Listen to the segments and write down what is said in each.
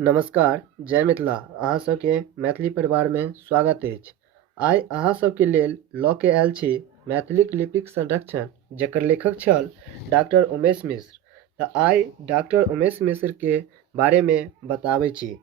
नमस्कार, जय मिथिला। अहाँ सबके मैथिली परिवार में स्वागत अछि। आइ अहाँ सबके लेल लऽ के आयल छी मैथिलीक लिपिक संरक्षण, जकर लेखक छल डॉक्टर उमेश मिश्र। तऽ आइ डॉक्टर उमेश मिश्र के बारे में बताबै छी।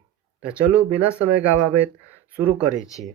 तऽ चलू बिना समय गवाबैत शुरू करै छी।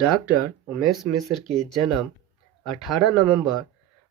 डॉक्टर उमेश मिश्र के जन्म 18 नवंबर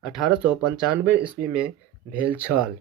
1895 ईस्वी में भेल छल।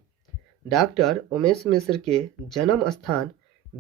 डॉक्टर उमेश मिश्र के जन्म स्थान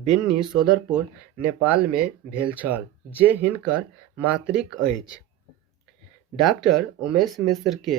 बिन्नी सोदरपुर नेपाल में भेल छल, जे हिनकर मातृक अछि। डॉक्टर उमेश मिश्र के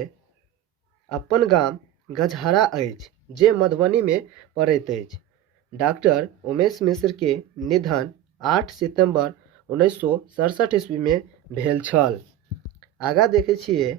अपन गाम गजहरा अछि, जे मधुबनी में पड़ैत अछि। डॉक्टर उमेश मिश्र के निधन 8 सितंबर 1967 ईस्वी में भेल छल। आगा देखे छिए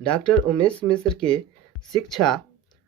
डॉक्टर उमेश मिश्र के शिक्षा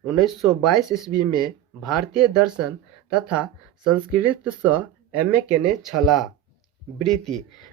1922 ईस्वी में भारतीय दर्शन तथा संस्कृत से एम.ए. केने छलाह।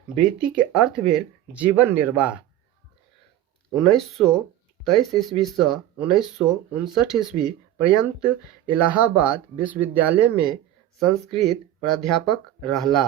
वृत्ति के अर्थ भेल जीवन निर्वाह। 1923 ईस्वी से 1959 ईस्वी पर्यंत इलाहाबाद विश्वविद्यालय में संस्कृत प्राध्यापक रहला।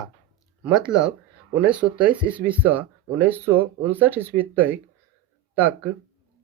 मतलब 1923 ईस्वी से 1959 ईस्वी तक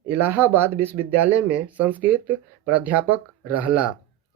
इलाहाबाद विश्वविद्यालय में संस्कृत प्राध्यापक रहला।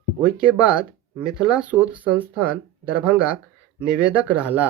ओहि के बाद मिथिला शोध संस्थान दरभंगा निवेदक रहला।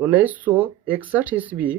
1961 ईस्वी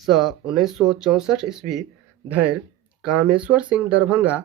से 1964 ईस्वी धरि कामेश्वर सिंह दरभंगा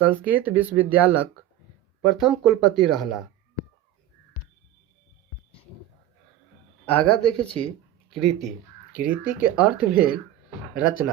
संस्कृत विश्वविद्यालयक प्रथम कुलपति रहला। आगा देखे छी कृति के अर्थ भेल रचना।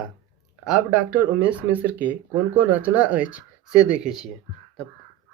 अब डॉक्टर उमेश मिश्र के कोन कोन रचना अछि से देखे छिए।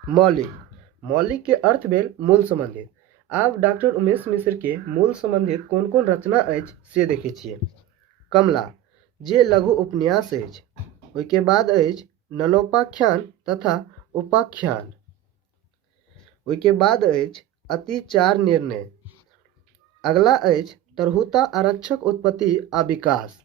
मौलिक के अर्थ भेल मूल संबंधित। अब डॉक्टर उमेश मिश्र के मूल संबंधित कोन कोन रचना अछि से देखे छिए। कमला, जे लघु उपन्यास अछि। ओहि के बाद अछि नलोपाख्यान तथा उपाख्यान। ओहि के बाद अछि अति चार निर्णय। अगला अछि तरहुता आरक्षक उत्पत्ति आ विकास।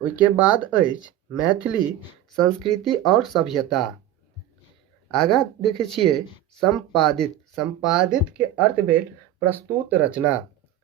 ओहि के बाद अछि मैथिली संस्कृति और सभ्यता। आगा देखे छिए संपादित के अर्थ भेल प्रस्तुत रचना।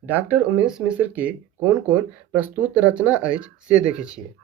डॉक्टर उमेश मिश्र के कोन कोन प्रस्तुत रचना अछि से देखे छिए।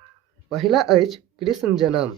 पहिला अछि कृष्ण जन्म।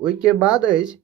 ओहि के बाद अछि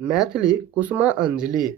मैथिली कुसुमांजलि।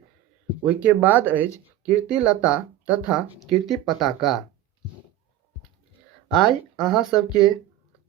ओहि के बाद अछि कीर्तिलता तथा कीर्ति पताका। आइ अहाँ सबके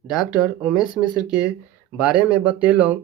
डॉक्टर उमेश मिश्र के बारे में बतेलहुँ।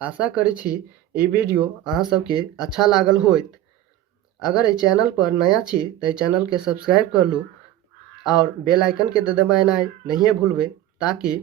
आशा करै छी ई वीडियो अहाँ सबके अच्छा लागल होइत। अगर इस चैनल पर नया छी तो चैनल के सब्सक्राइब कर लू और बेल आइकन के दबानाइ नहीं भूलबे, ताकि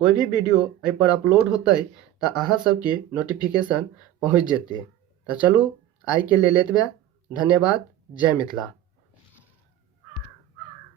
कोई भी वीडियो एहि पर अपलोड होते तो अहाँ सबके नोटिफिकेशन पहुँच जेते। तो चलू आई के लेल एतबे। धन्यवाद। जय मिथिला।